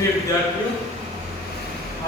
प्रिय विद्यार्थियों,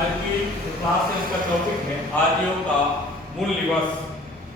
आज की जो क्लास है इसका टॉपिक है आर्यों का मूल निवास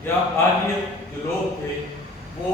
या आर्य जो लोग थे वो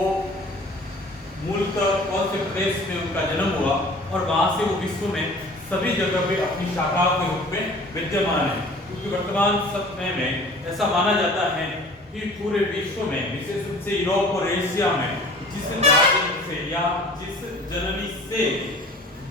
मूलतः कौन से प्रदेश में उनका जन्म हुआ और वहां से वो विश्व में सभी जगह पे अपनी शाखाओं के रूप में विद्यमान है। क्योंकि वर्तमान समय में ऐसा माना जाता है कि पूरे विश्व में विशेष रूप से यूरोप और एशिया में जिस जाति से या जिस जननी से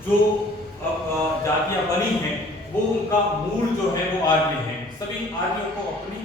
जो जातियां बनी हैं वो उनका मूल जो है वो आर्य है। सभी आर्यों को अपनी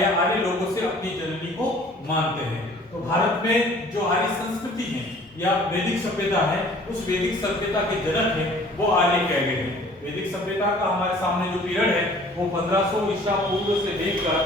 या आर्य लोगों से अपनी जननी को मानते हैं। तो भारत में जो आर्य संस्कृति है या वैदिक सभ्यता है उस वैदिक सभ्यता के जनक है वो आर्य कहे गए हैं। वैदिक सभ्यता का हमारे सामने जो पीरियड है वो 1500 ईसा पूर्व से लेकर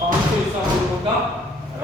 500 ईसा पूर्व का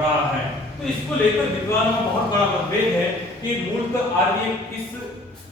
रहा है। तो इसको लेकर विद्वानों में बहुत बड़ा मतभेद है कि मूलतः आर्य किस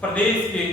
प्रदेश के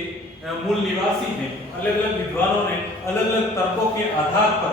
मूल निवासी हैं। अलग अलग विद्वानों ने अलग अलग तर्कों के आधार पर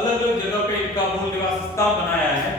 अलग अलग जगह पे इनका मूल निवास स्थान बनाया है।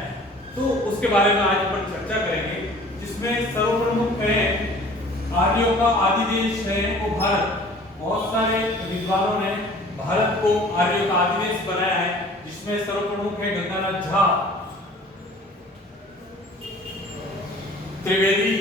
तो उसके बारे में आज अपन चर्चा करेंगे, जिसमें सर्वप्रमुख है आर्यों का आदि देश है वो भारत। बहुत सारे विद्वानों ने भारत को आर्यों का आदि देश बनाया है, जिसमें सर्वप्रमुख है गंगानाथ झा, त्रिवेदी,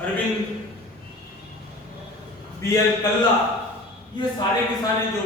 अरविंद, बीएल कल्ला। ये सारे के सारे जो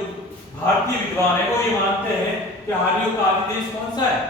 भारतीय विद्वान है वो ये मानते हैं कि आर्यों का आदि देश कौन सा है,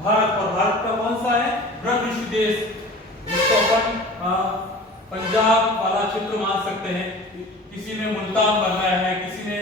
भारत। और भारत का कौन सा है, ब्रह्म ऋषि देश, जिसको अपन पंजाब वाला क्षेत्र मान सकते हैं। किसी ने मुल्तान बनाया है, किसी ने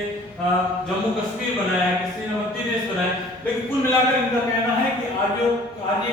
जम्मू कश्मीर बनाया है, किसी ने मध्य प्रदेश बनाया है। लेकिन कुल मिलाकर इनका कहना है कि आर्य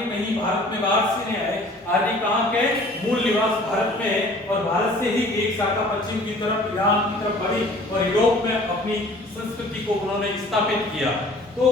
कहीं भारत में बाहर से नहीं आए। आर्य कहाँ के मूल निवास भारत में है और भारत से ही एक शाखा पश्चिम की तरफ ईरान की तरफ बढ़ी और यूरोप में अपनी संस्कृति को उन्होंने स्थापित किया। तो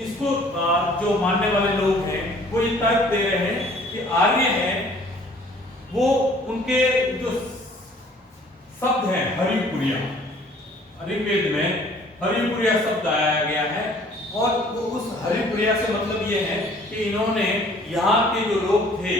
इसको जो मानने वाले लोग हैं वो ये तर्क दे रहे हैं कि आर्य है वो उनके जो शब्द है हरिपुरिया, ऋग्वेद में हरिपुरिया शब्द आया गया है और वो उस हरिपुरिया से मतलब ये है कि इन्होंने यहाँ के जो लोग थे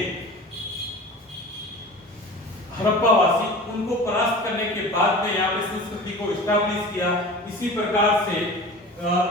हड़प्पावासी उनको परास्त करने के बाद में यहाँ पे संस्कृति को एस्टैब्लिश किया। इसी प्रकार से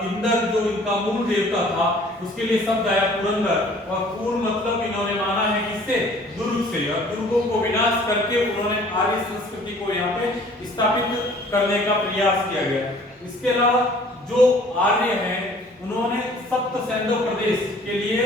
इंद्र जो इनका मूल देवता था उसके लिए शब्द आया पुरंदर और पूर्व मतलब इन्होंने माना है किससे, दुर्ग से। और दुर्गों को विनाश करके उन्होंने आर्य संस्कृति को यहाँ पे स्थापित करने का प्रयास किया गया। इसके अलावा जो आर्य हैं उन्होंने सप्त सिंधु प्रदेश के लिए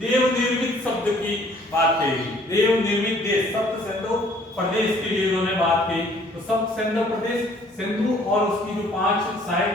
देव निर्मित शब्द की बात कही। देव निर्मित देश सप्त सिंधु प्रदेश के लिए उन्होंने बात की। तो सप्त सिंधु प्रदेश सिंधु और उसकी जो 5 सहायक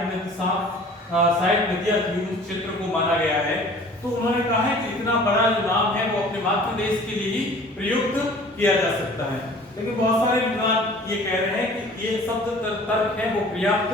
नदियां थी उस क्षेत्र को माना गया है। तो उन्होंने कहा है कि इतना बड़ा जो नाम है वो अपने मातृ देश के लिए ही प्रयुक्त किया जा सकता है। लेकिन बहुत सारे विद्वान ये कह रहे हैं कि ये शब्द तर्क है वो पर्याप्त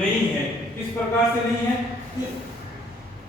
नहीं है। इस प्रकार से नहीं है कि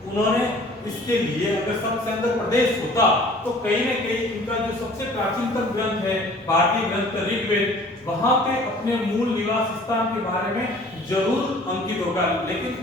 उन्होंने इसके लिए अगर सब सिंधु प्रदेश होता तो कहीं न कहीं इनका जो सबसे प्राचीनतम ग्रंथ है भारतीय ग्रंथ ऋग्वेद वहां पे अपने मूल निवास स्थान के बारे में जरूर अंकित होगा। लेकिन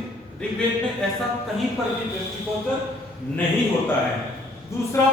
ऋग्वेद में ऐसा कहीं पर भी दृष्टिगोचर नहीं होता है। दूसरा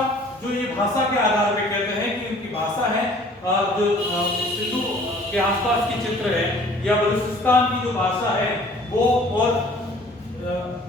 जो ये भाषा के आधार पे कहते हैं कि इनकी भाषा है जो सिंधु के आसपास की क्षेत्र है या बलूचिस्तान की जो भाषा है वो और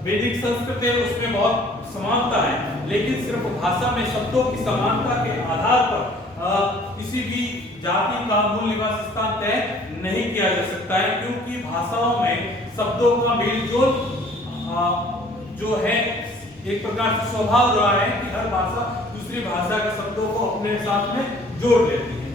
वैदिक संस्कृत है उसमें बहुत समानता है। लेकिन सिर्फ भाषा में शब्दों की समानता के आधार पर किसी भी जाति का मूल निवास स्थान तय नहीं किया जा सकता है, क्योंकि भाषाओं में शब्दों का मेलजोल जो है एक प्रकार से स्वभाव रहा है कि हर भाषा दूसरी भाषा के शब्दों को अपने साथ में जोड़ लेती है।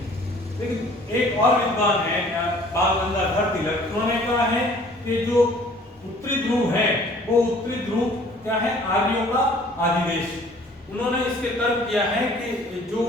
लेकिन एक और विद्वान है बाल गंगाधर तिलक, उन्होंने कहा है कि जो उत्तरी ध्रुव है वो उत्तरी ध्रुव क्या है, आर्यों का आदि देश। उन्होंने इसके तर्क दिया है कि जो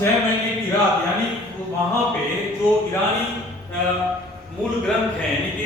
6 महीने की रात यानी वहां पे जो ईरानी मूल ग्रंथ है यानी कि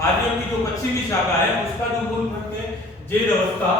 आर्यों की जो पश्चिमी शाखा है उसका जो मूल ग्रंथ है जेद अवस्था,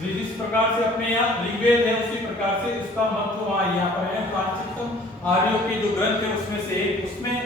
जिस प्रकार से अपने यहाँ ऋग्वेद है उसी प्रकार से इसका महत्व वहां यहाँ पर है। प्राचीनतम आर्यों के जो ग्रंथ है उसमें से उसमें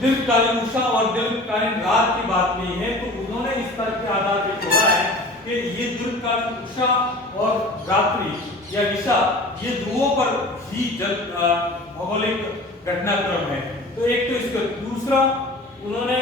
दीर्घकालीन उषा और दीर्घकालीन रात की बात नहीं है। तो उन्होंने इस तरह के आधार पर छोड़ा है कि ये दीर्घकालीन उषा और रात्रि या दिशा ये ध्रुवों पर ही भौगोलिक घटनाक्रम है। तो एक तो इसका दूसरा उन्होंने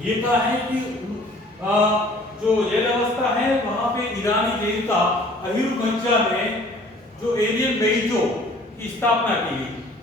ये कहा है कि जो ये अवस्था है वहां पे ईरानी देवता अहिर-मज्जा ने जो एरियन बेइजो की स्थापना की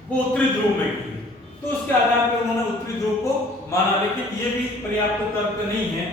वो उत्तरी ध्रुव में की, तो उसके आधार पर उन्होंने उत्तरी ध्रुव को माना। लेकिन ये भी पर्याप्त तर्क नहीं है।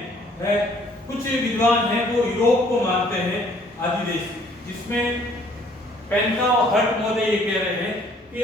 कुछ विद्वान हैं वो यूरोप को मानते हैं आदिदेश, जिसमें पेंटा और हट महोदय ये कह रहे हैं कि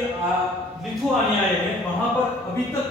लिथुआनिया है वहां पर अभी तक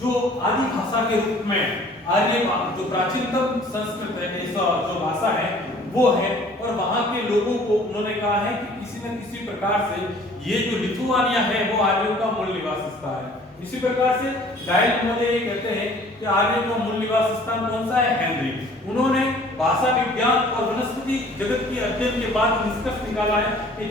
जो आदि भाषा के रूप में आर्य जो प्राचीनतम संस्कृत है ऐसा जो भाषा है वो है, और वहां के लोगों को उन्होंने कहा है कि किसी न किसी प्रकार से ये जो लिथुआनिया है वो आर्यों का मूल निवास स्थान है। इसी प्रकार से डायल महोदय ये कहते हैं कि आर्यों का मूल निवास स्थान कौन सा है, हेनरी। उन्होंने भाषा विज्ञान और वनस्पति जगत के अध्ययन के बाद निष्कर्ष निकाला है कि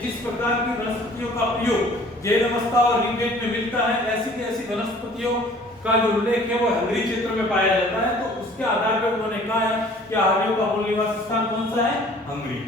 जिस प्रकार की वनस्पतियों का प्रयोग जैव अवस्था और ऋग्वेद में मिलता है, ऐसी की ऐसी वनस्पतियों का जो उल्लेख है वो हंगरी क्षेत्र में पाया जाता है। तो उसके आधार पर उन्होंने कहा है कि आर्यों का मूल निवास स्थान कौन सा है, हंगरी।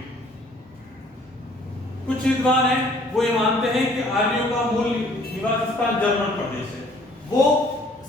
कुछ विद्वान हैं वो ये मानते हैं कि आर्यों का मूल निवास स्थान जर्मन प्रदेश है। वो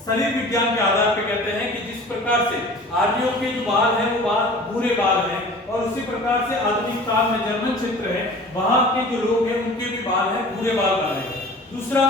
शरीर विज्ञान के आधार पर कहते हैं कि जिस प्रकार से आर्यों के जो बाल हैं वो बाल भूरे बाल हैं, और उसी प्रकार से आधुनिक काल में जर्मन क्षेत्र है वहां के जो लोग हैं उनके भी बाल हैं भूरे बाल वाले। दूसरा,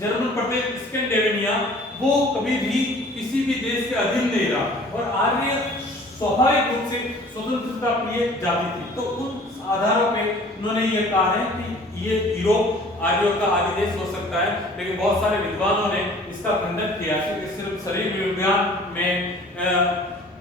जर्मन प्रदेश स्कैंडिनेविया वो कभी भी किसी भी देश के अधीन नहीं रहा, और आर्य स्वाभाविक रूप से स्वतंत्रता प्रिय जाति थी। तो उन आधारों पे उन्होंने ये कहा है कि ये यूरोप आर्यों का आदिदेश हो सकता है। लेकिन बहुत सारे विद्वानों ने इसका खंडन किया कि सिर्फ शरीर विज्ञान में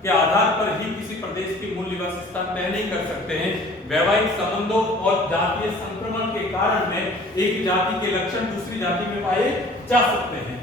के आधार पर ही किसी प्रदेश के मूल निवास स्थान तय नहीं कर सकते हैं। वैवाहिक संबंधों और जातीय संक्रमण के कारण में एक जाति के लक्षण दूसरी जाति में पाए जा सकते हैं।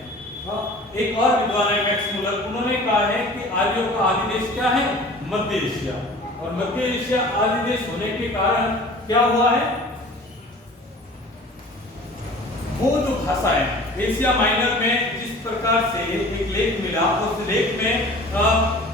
एक और विद्वान है मैक्स मुलर, उन्होंने कहा है कि आर्यों का आदिदेश क्या है, मध्य एशिया, और मध्य एशिया आदिदेश होने के कारण क्या हुआ है, वो जो भाषा है एशिया माइनर में जिस प्रकार से एक लेख मिला, उस लेख में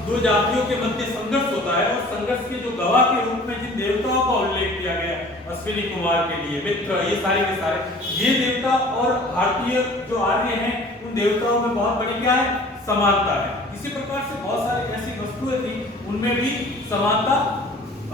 दो जातियों के मध्य संघर्ष होता है, और संघर्ष के जो गवाह के रूप में जिन देवताओं का उल्लेख किया गया अश्विनी कुमार के लिए मित्र, ये सारे के सारे ये देवता और भारतीय जो आर्य हैं उन देवताओं में बहुत बड़ी क्या है, समानता है। इसी प्रकार से बहुत सारी ऐसी वस्तुएं थी उनमें भी समानता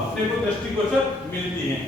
अपने को दृष्टिगोचर मिलती है।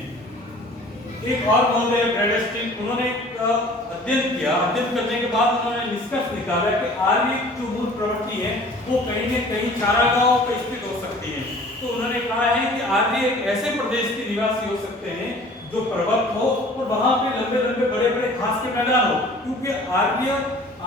एक और महोदय ब्रैडस्टीन, उन्होंने अध्ययन किया, अध्ययन करने के बाद उन्होंने निष्कर्ष निकाला कि आर्य जो मूल प्रवृत्ति है वो कहीं न कहीं चारागाहों पर स्थित हो सकती है। तो उन्होंने कहा है कि आर्य एक ऐसे प्रदेश के निवासी हो सकते हैं जो पर्वत हो और वहां पे लंबे लंबे बड़े बड़े घास के मैदान हो, क्योंकि आर्य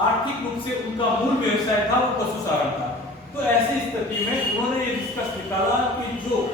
आर्थिक रूप से उनका मूल व्यवसाय था वो पशुचारण था। तो ऐसी स्थिति में उन्होंने ये निष्कर्ष निकाला कि जो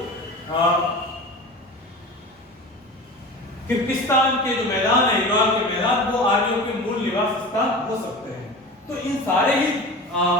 किर्गिस्तान के जो मैदान है, ईरान के मैदान, वो आर्यों के मूल निवास स्थान हो सकते हैं। तो इन सारे ही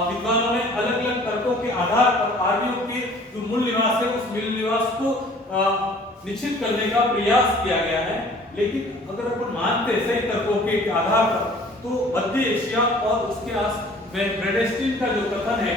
विद्वानों ने अलग अलग तर्कों के आधार पर आर्यों के जो मूल निवास है उस मूल निवास को निश्चित करने का प्रयास किया गया है। लेकिन अगर अपन मानते हैं सही तर्कों के आधार पर तो मध्य एशिया और उसके आस ब्रैडस्टीन का जो कथन है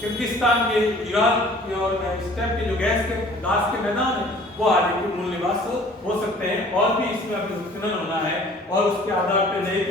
किर्गिस्तान के, ईरान के और स्टेप के जो घास के मैदान है वो आर्य के मूल निवास हो सकते हैं। और भी इसमें अभी उत्खनन होना है और उसके आधार पर नए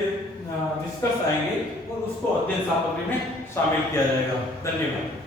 निष्कर्ष आएंगे और उसको अध्ययन सामग्री में शामिल किया जाएगा। धन्यवाद।